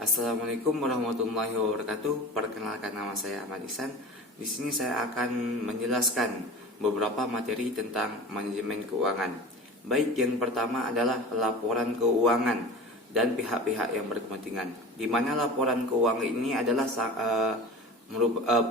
Assalamualaikum warahmatullahi wabarakatuh. Perkenalkan, nama saya Ahmad Ihsan. Di sini saya akan menjelaskan beberapa materi tentang manajemen keuangan. Baik, yang pertama adalah laporan keuangan dan pihak-pihak yang berkepentingan. Di mana laporan keuangan ini adalah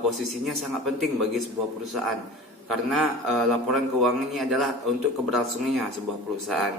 posisinya sangat penting bagi sebuah perusahaan, karena laporan keuangan ini adalah untuk keberlangsungannya sebuah perusahaan.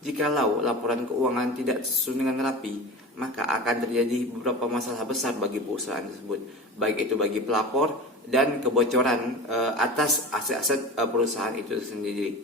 Jikalau laporan keuangan tidak disusun dengan rapi, maka akan terjadi beberapa masalah besar bagi perusahaan tersebut, baik itu bagi pelapor dan kebocoran atas aset-aset perusahaan itu sendiri.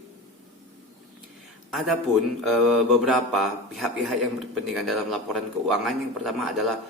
Adapun beberapa pihak-pihak yang berkepentingan dalam laporan keuangan, yang pertama adalah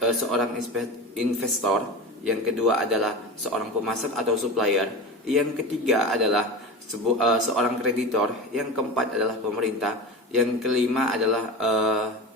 seorang investor, yang kedua adalah seorang pemasok atau supplier, yang ketiga adalah seorang kreditor, yang keempat adalah pemerintah, yang kelima adalah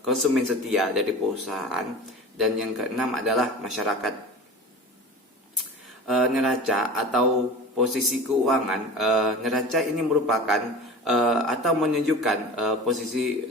konsumen setia dari perusahaan, dan yang keenam adalah masyarakat. Neraca atau posisi keuangan, neraca ini merupakan atau menunjukkan posisi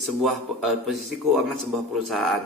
keuangan sebuah perusahaan.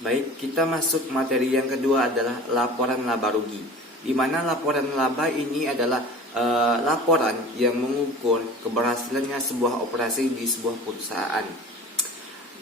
Baik, kita masuk materi yang kedua adalah laporan laba rugi, di mana laporan laba ini adalah laporan yang mengukur keberhasilannya sebuah operasi di sebuah perusahaan.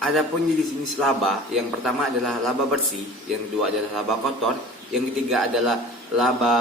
Adapun jenis laba, yang pertama adalah laba bersih, yang kedua adalah laba kotor, yang ketiga adalah laba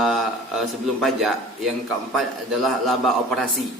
sebelum pajak, yang keempat adalah laba operasi.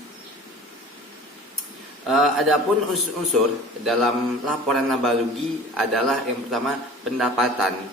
Adapun unsur dalam laporan laba rugi adalah yang pertama pendapatan,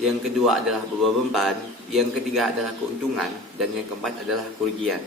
yang kedua adalah beban, yang ketiga adalah keuntungan, dan yang keempat adalah kerugian.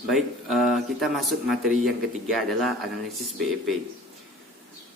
Baik, kita masuk materi yang ketiga adalah analisis BEP.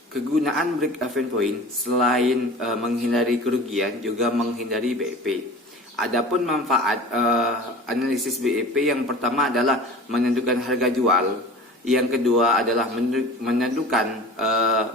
Kegunaan break-even point selain menghindari kerugian juga menghindari BEP. Adapun manfaat analisis BEP, yang pertama adalah menentukan harga jual, yang kedua adalah menentukan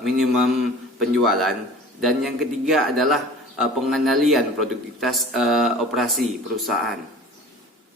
minimum penjualan, dan yang ketiga adalah pengendalian produktivitas operasi perusahaan.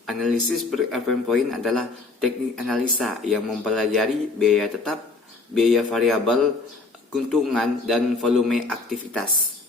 Analisis break-even point adalah teknik analisa yang mempelajari biaya tetap, biaya variabel, keuntungan, dan volume aktivitas.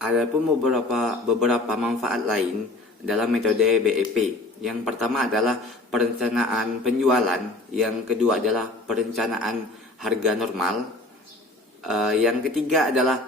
Adapun beberapa manfaat lain dalam metode BEP. Yang pertama adalah perencanaan penjualan, yang kedua adalah perencanaan harga normal, yang ketiga adalah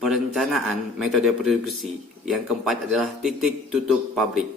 perencanaan metode produksi, yang keempat adalah titik tutup pabrik.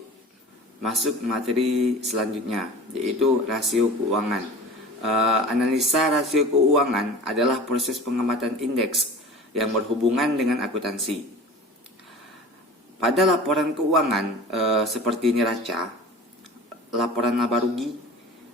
Masuk materi selanjutnya, yaitu rasio keuangan. Analisa rasio keuangan adalah proses pengamatan indeks yang berhubungan dengan akuntansi. Pada laporan keuangan seperti neraca, laporan laba rugi,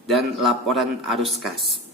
dan laporan arus kas.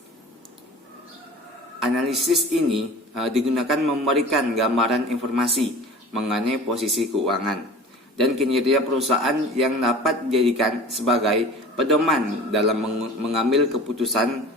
Analisis ini digunakan memberikan gambaran informasi mengenai posisi keuangan dan kinerja perusahaan yang dapat dijadikan sebagai pedoman dalam mengambil keputusan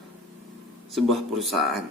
sebuah perusahaan.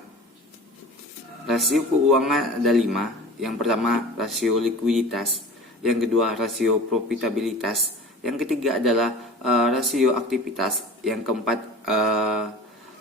Rasio keuangan ada 5. Yang pertama rasio likuiditas, yang kedua rasio profitabilitas, yang ketiga adalah rasio aktivitas, yang keempat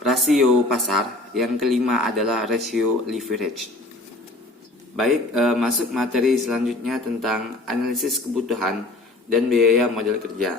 rasio pasar, yang kelima adalah rasio leverage. Baik, masuk materi selanjutnya tentang analisis kebutuhan dan biaya model kerja.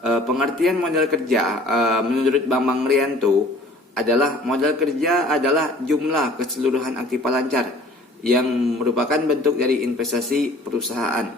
Pengertian model kerja menurut Bambang Rianto adalah model kerja adalah jumlah keseluruhan aktiva lancar yang merupakan bentuk dari investasi perusahaan.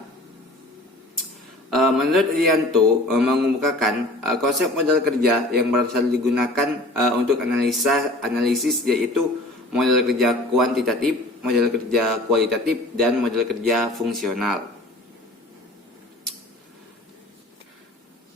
Menurut Rianto mengemukakan konsep model kerja yang berasal digunakan untuk analisis, yaitu model kerja kuantitatif, model kerja kualitatif, dan model kerja fungsional.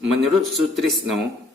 Menurut Sutrisno,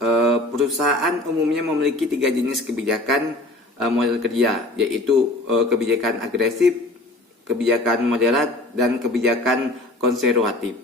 perusahaan umumnya memiliki 3 jenis kebijakan model kerja, yaitu kebijakan agresif, kebijakan moderat, dan kebijakan konservatif.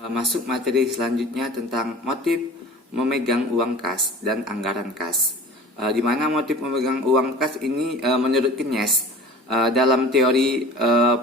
Masuk materi selanjutnya tentang motif memegang uang kas dan anggaran kas. Di mana motif memegang uang kas ini menurut Keynes dalam teori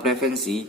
prevensi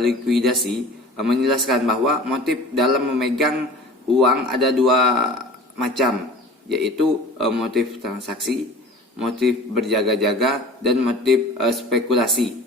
likuidasi menjelaskan bahwa motif dalam memegang uang ada 2 macam, yaitu motif transaksi, motif berjaga-jaga, dan motif spekulasi.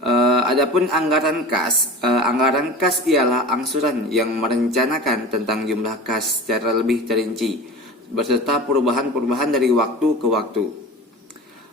Adapun anggaran kas ialah angsuran yang merencanakan tentang jumlah kas secara lebih terinci, beserta perubahan-perubahan dari waktu ke waktu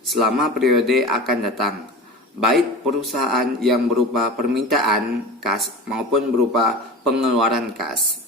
selama periode akan datang, baik perusahaan yang berupa permintaan kas maupun berupa pengeluaran kas.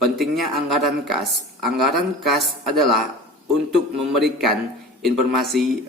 Pentingnya anggaran kas. Anggaran kas adalah untuk memberikan informasi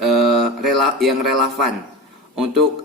yang relevan untuk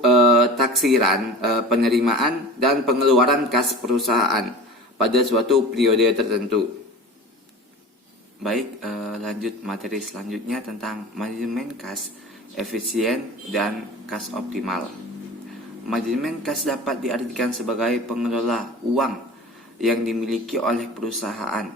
taksiran, penerimaan, dan pengeluaran kas perusahaan pada suatu periode tertentu. Baik, lanjut materi selanjutnya tentang manajemen kas efisien dan kas optimal. Manajemen kas dapat diartikan sebagai pengelola uang yang dimiliki oleh perusahaan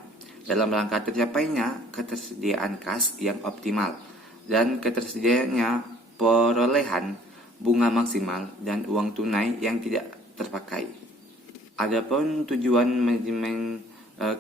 dalam rangka tercapainya ketersediaan kas yang optimal dan ketersediaannya perolehan bunga maksimal dan uang tunai yang tidak terpakai. Adapun tujuan manajemen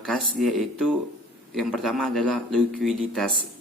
kas yaitu yang pertama adalah likuiditas,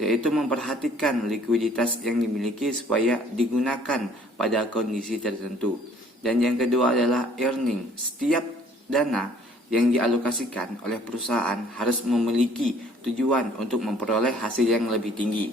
yaitu memperhatikan likuiditas yang dimiliki supaya digunakan pada kondisi tertentu. Dan yang kedua adalah earning. Setiap dana yang dialokasikan oleh perusahaan harus memiliki tujuan untuk memperoleh hasil yang lebih tinggi.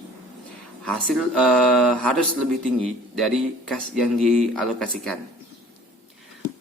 Hasil harus lebih tinggi dari kas yang dialokasikan.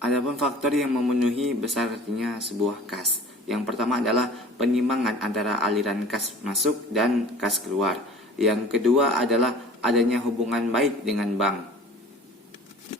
Adapun faktor yang memenuhi besarnya sebuah kas. Yang pertama adalah penimbangan antara aliran kas masuk dan kas keluar. Yang kedua adalah adanya hubungan baik dengan bank.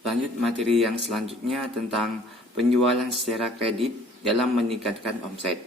Lanjut materi yang selanjutnya tentang penjualan secara kredit dalam meningkatkan omset.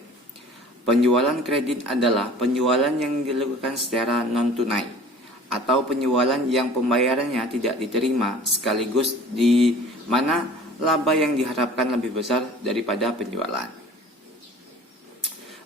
Penjualan kredit adalah penjualan yang dilakukan secara non-tunai atau penjualan yang pembayarannya tidak diterima sekaligus, di mana laba yang diharapkan lebih besar daripada penjualan.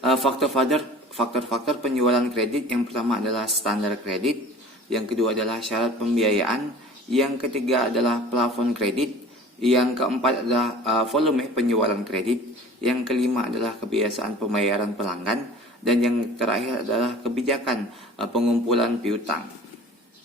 Faktor-faktor penjualan kredit yang pertama adalah standar kredit, yang kedua adalah syarat pembiayaan, yang ketiga adalah plafon kredit, yang keempat adalah volume penjualan kredit, yang kelima adalah kebiasaan pembayaran pelanggan, dan yang terakhir adalah kebijakan pengumpulan piutang.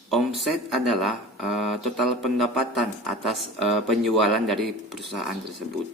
Omset adalah total pendapatan atas penjualan dari perusahaan tersebut.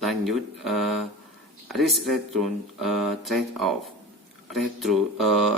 Lanjut, risk return trade-off.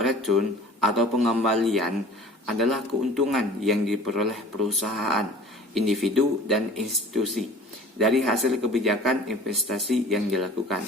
Return atau pengembalian adalah keuntungan yang diperoleh perusahaan, individu, dan institusi dari hasil kebijakan investasi yang dilakukan.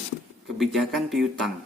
Kebijakan piutang.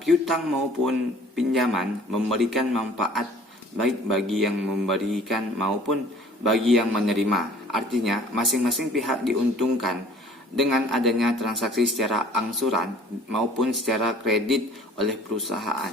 Piutang maupun pinjaman memberikan manfaat baik bagi yang memberikan maupun bagi yang menerima. Artinya, masing-masing pihak diuntungkan dengan adanya transaksi secara angsuran maupun secara kredit oleh perusahaan.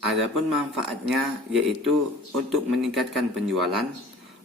Adapun manfaatnya yaitu untuk meningkatkan penjualan,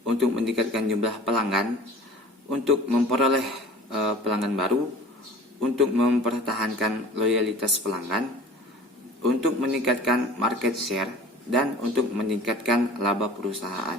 untuk meningkatkan jumlah pelanggan, untuk memperoleh pelanggan baru, untuk mempertahankan loyalitas pelanggan, untuk meningkatkan market share, dan untuk meningkatkan laba perusahaan.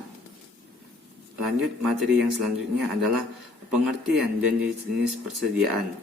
Lanjut, materi yang selanjutnya adalah pengertian dan jenis persediaan.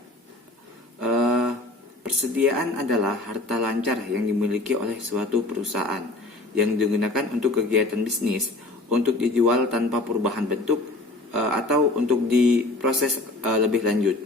Persediaan adalah harta lancar yang dimiliki oleh suatu perusahaan yang digunakan untuk kegiatan bisnis, untuk dijual tanpa perubahan bentuk, atau untuk diproses lebih lanjut.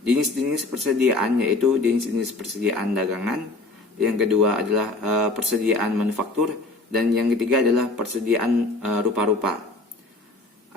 Jenis-jenis persediaan yaitu jenis-jenis persediaan dagangan, yang kedua adalah persediaan manufaktur, dan yang ketiga adalah persediaan rupa-rupa.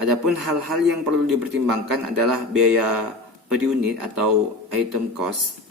Adapun hal-hal yang perlu dipertimbangkan adalah biaya per unit atau item cost.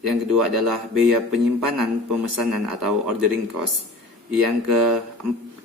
Yang kedua adalah biaya penyimpanan pemesanan atau ordering cost. Yang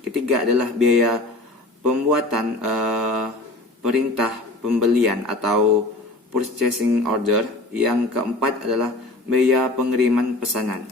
ketiga adalah biaya pembuatan perintah pembelian atau purchasing order. Yang keempat adalah biaya pengiriman pesanan.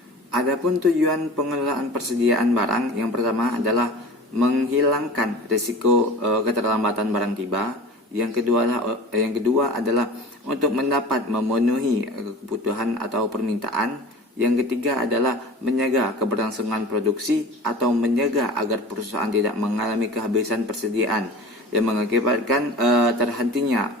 Adapun tujuan pengelolaan persediaan barang, yang pertama adalah menghilangkan risiko keterlambatan barang tiba. Yang kedua adalah untuk mendapat memenuhi kebutuhan atau permintaan. Yang ketiga adalah menjaga keberlangsungan produksi atau menjaga agar perusahaan tidak mengalami kehabisan persediaan yang mengakibatkan terhentinya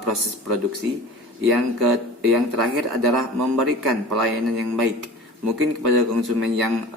proses produksi. Yang terakhir adalah memberikan pelayanan yang baik mungkin kepada konsumen yang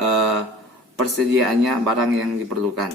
persediaannya barang yang diperlukan.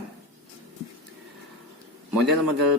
Model-model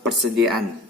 persediaan.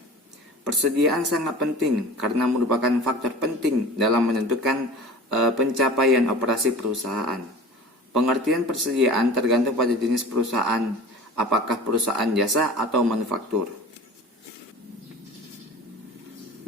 Persediaan sangat penting karena merupakan faktor penting dalam menentukan pencapaian operasi perusahaan. Pengertian persediaan tergantung pada jenis perusahaan, apakah perusahaan jasa atau manufaktur.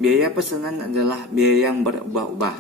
Biaya pesanan adalah biaya yang berubah-ubah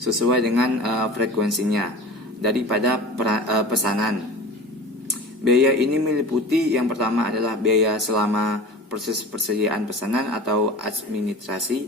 sesuai dengan frekuensinya daripada pesanan. Biaya ini meliputi yang pertama adalah biaya selama proses persediaan pesanan atau administrasi,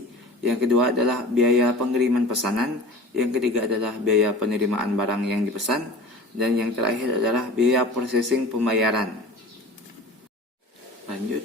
yang kedua adalah biaya pengiriman pesanan, yang ketiga adalah biaya penerimaan barang yang dipesan, dan yang terakhir adalah biaya processing pembayaran. Lanjut,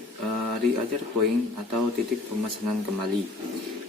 reorder point atau titik pemesanan kembali.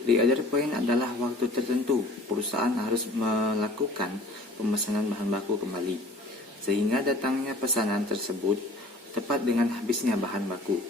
Reorder point adalah waktu tertentu perusahaan harus melakukan pemesanan bahan baku kembali, sehingga datangnya pesanan tersebut tepat dengan habisnya bahan baku.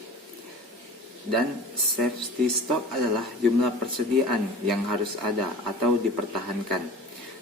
Dan safety stock adalah jumlah persediaan yang harus ada atau dipertahankan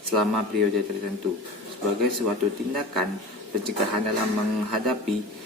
selama periode tertentu sebagai suatu tindakan pencegahan dalam menghadapi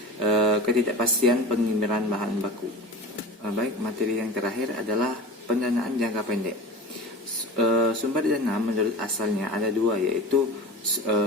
ketidakpastian pengiriman bahan baku. Baik, materi yang terakhir adalah pendanaan jangka pendek. Sumber dana menurut asalnya ada dua, yaitu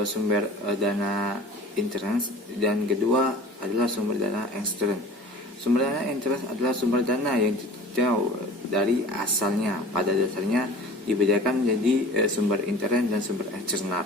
sumber dana intern dan kedua adalah sumber dana ekstern. Sumber dana interest adalah sumber dana yang jauh dari asalnya. Pada dasarnya dibedakan menjadi sumber intern dan sumber eksternal.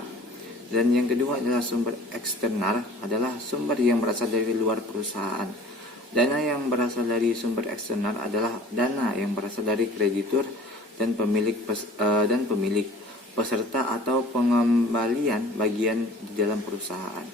Dan yang kedua adalah sumber eksternal, adalah sumber yang berasal dari luar perusahaan. Dana yang berasal dari sumber eksternal adalah dana yang berasal dari kreditur dan pemilik peserta atau pengembalian bagian di dalam perusahaan.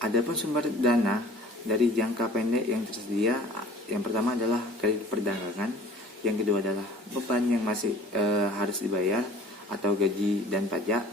Adapun sumber dana dari jangka pendek yang tersedia, yang pertama adalah kredit perdagangan, yang kedua adalah beban yang masih harus dibayar atau gaji dan pajak,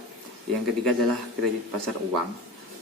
yang ketiga adalah kredit pasar uang,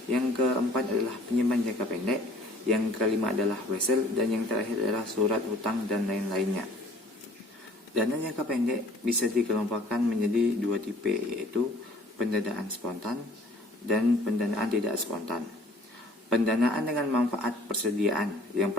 yang keempat adalah pinjaman jangka pendek, yang kelima adalah wesel, dan yang terakhir adalah surat hutang dan lain-lainnya. Dana jangka pendek bisa dikelompokkan menjadi dua tipe, yaitu pendanaan spontan dan pendanaan tidak spontan. Pendanaan dengan manfaat persediaan. Yang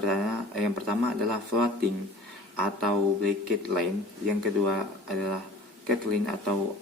pertama adalah floating atau blanket line, yang kedua adalah cat line atau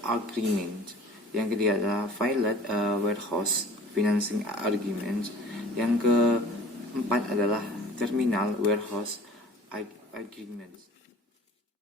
agreement, yang ketiga adalah pilot warehouse financing agreement, yang keempat adalah terminal warehouse agreement.